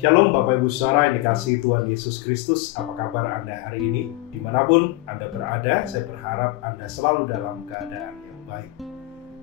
Shalom Bapak Ibu Saudara yang dikasihi Tuhan Yesus Kristus. Apa kabar Anda hari ini? Dimanapun Anda berada, saya berharap Anda selalu dalam keadaan yang baik.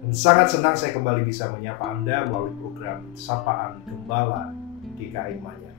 Dan sangat senang saya kembali bisa menyapa Anda melalui program Sapaan Gembala GKI Manyar.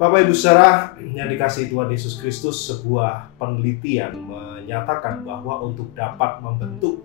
Bapak Ibu Saudara yang dikasihi Tuhan Yesus Kristus, sebuah penelitian menyatakan bahwa untuk dapat membentuk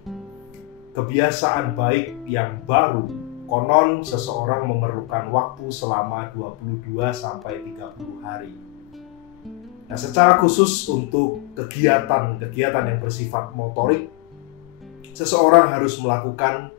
kebiasaan baik yang baru, konon seseorang memerlukan waktu selama 22-30 hari. Nah, secara khusus untuk kegiatan yang bersifat motorik, seseorang harus melakukan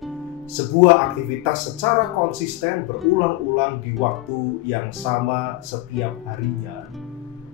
sebuah aktivitas secara konsisten berulang-ulang di waktu yang sama setiap harinya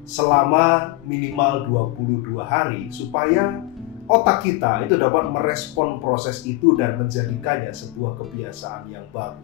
selama minimal 22 hari supaya otak kita itu dapat merespon proses itu dan menjadikannya sebuah kebiasaan yang baru.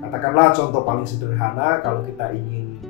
Katakanlah contoh paling sederhana, kalau kita ingin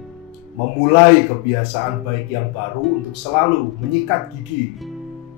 memulai kebiasaan baik yang baru untuk selalu menyikat gigi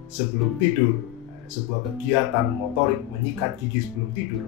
sebelum tidur, sebuah kegiatan motorik menyikat gigi sebelum tidur,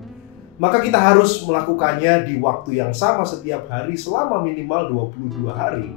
maka kita harus melakukannya di waktu yang sama setiap hari selama minimal 22 hari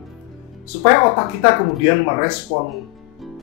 supaya otak kita kemudian merespon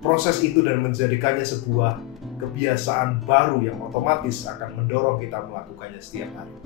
proses itu dan menjadikannya sebuah kebiasaan baru yang otomatis akan mendorong kita melakukannya setiap hari.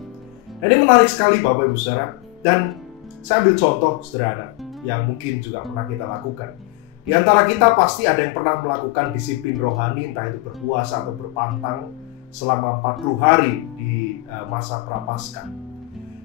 Nah, ini menarik sekali Bapak Ibu Saudara, dan saya ambil contoh sederhana yang mungkin juga pernah kita lakukan. Di antara kita pasti ada yang pernah melakukan disiplin rohani, entah itu berpuasa atau berpantang selama 40 hari di masa Prapaskah.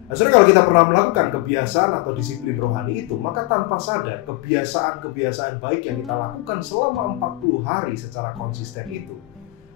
Nah, saudara, kalau kita pernah melakukan kebiasaan atau disiplin rohani itu, maka tanpa sadar kebiasaan-kebiasaan baik yang kita lakukan selama 40 hari secara konsisten itu,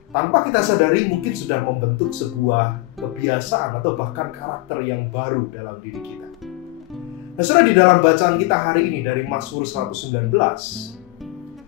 tanpa kita sadari mungkin sudah membentuk sebuah kebiasaan atau bahkan karakter yang baru dalam diri kita. Nah, saudara, di dalam bacaan kita hari ini dari Mazmur 119,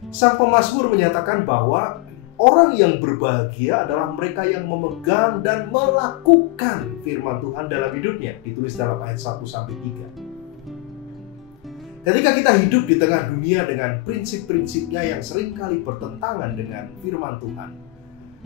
sang pemazmur menyatakan bahwa orang yang berbahagia adalah mereka yang memegang dan melakukan firman Tuhan dalam hidupnya, ditulis dalam ayat 1-3. Ketika kita hidup di tengah dunia dengan prinsip-prinsipnya yang seringkali bertentangan dengan firman Tuhan,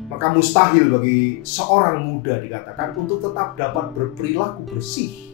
maka mustahil bagi seorang muda dikatakan untuk tetap dapat berperilaku bersih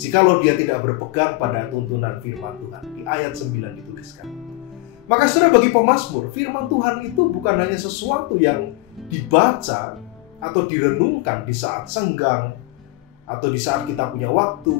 jikalau dia tidak berpegang pada tuntunan firman Tuhan. Di ayat 9 dituliskan. Maka saudara, bagi pemazmur, firman Tuhan itu bukan hanya sesuatu yang dibaca atau direnungkan di saat senggang atau di saat kita punya waktu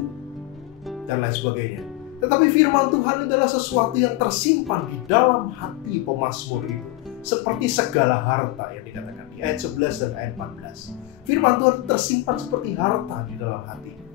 dan lain sebagainya. Tetapi firman Tuhan adalah sesuatu yang tersimpan di dalam hati pemazmur itu, seperti segala harta yang dikatakan di ayat 11 dan ayat 14. Firman Tuhan tersimpan seperti harta di dalam hati.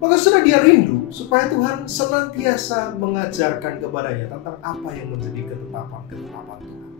Maka sudah dia rindu supaya Tuhan senantiasa mengajarkan kepadanya tentang apa yang menjadi ketetapan-ketetapan Tuhan.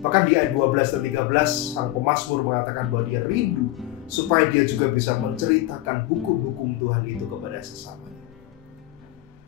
Bahkan di ayat 12 dan 13, sang pemazmur mengatakan bahwa dia rindu supaya dia juga bisa menceritakan hukum-hukum Tuhan itu kepada sesamanya.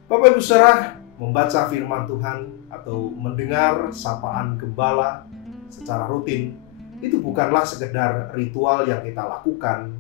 Bapak Ibu Saudara, membaca firman Tuhan atau mendengar sapaan gembala secara rutin itu bukanlah sekedar ritual yang kita lakukan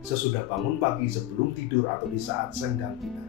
sesudah bangun pagi, sebelum tidur, atau di saat senggang kita.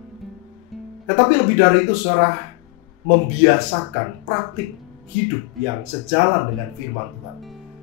Tetapi lebih dari itu, saudara, membiasakan praktik hidup yang sejalan dengan firman Tuhan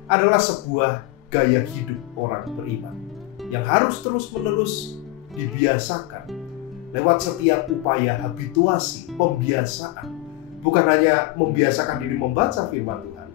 adalah sebuah gaya hidup orang beriman yang harus terus-menerus dibiasakan lewat setiap upaya habituasi, pembiasaan. Bukan hanya membiasakan diri membaca firman Tuhan,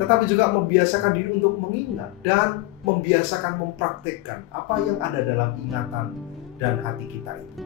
tetapi juga membiasakan diri untuk mengingat dan membiasakan mempraktekkan apa yang ada dalam ingatan dan hati kita itu.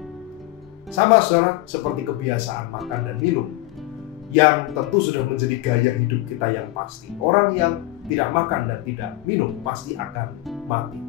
Sama saudara, seperti kebiasaan makan dan minum yang tentu sudah menjadi gaya hidup kita yang pasti. Orang yang tidak makan dan tidak minum pasti akan mati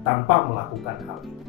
tanpa melakukan hal itu.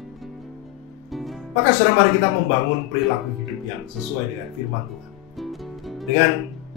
Maka saudara, mari kita membangun perilaku hidup yang sesuai dengan firman Tuhan. Dengan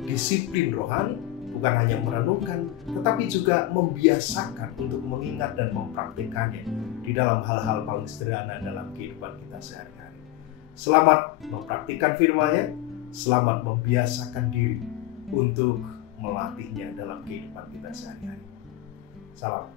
disiplin rohani, bukan hanya merenungkan, tetapi juga membiasakan untuk mengingat dan mempraktikannya di dalam hal-hal paling sederhana dalam kehidupan kita sehari-hari. Selamat mempraktikkan firman-Nya, selamat membiasakan diri untuk melatihnya dalam kehidupan kita sehari-hari. Salam.